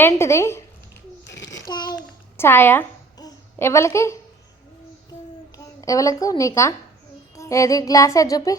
ఏంటిది? ఛాయా? ఎవరికి? ఎవరికి? నీకా? ఏది గ్లాస్? ఏది చూపి,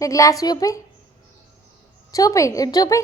నీ గ్లాస్ చూపి, చూపి ఇటు చూపి,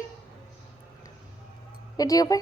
ఇటు చూపి.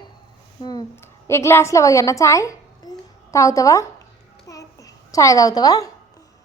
ఈ గ్లాస్లో పోయన్న చాయ్ తాగుతావా? చాయ్ తాగుతావా?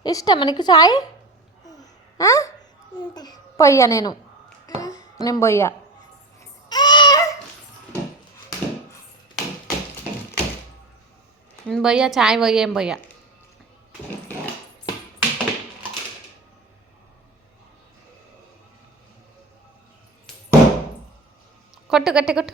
ఇష్టమా నీకు చాయ్? పొయ్యా నేను పొయ్యా. నేను పొయ్యా చాయ్ పొయ్యా, ఏం పొయ్యా. కొట్టు గట్టి కొట్టు.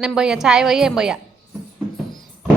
నేను పొయ్యా చాయ్ పొయ్యా, ఏం పొయ్యా.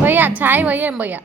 పొయ్యా చాయ్ పొయ్యా, ఏం పొయ్యా.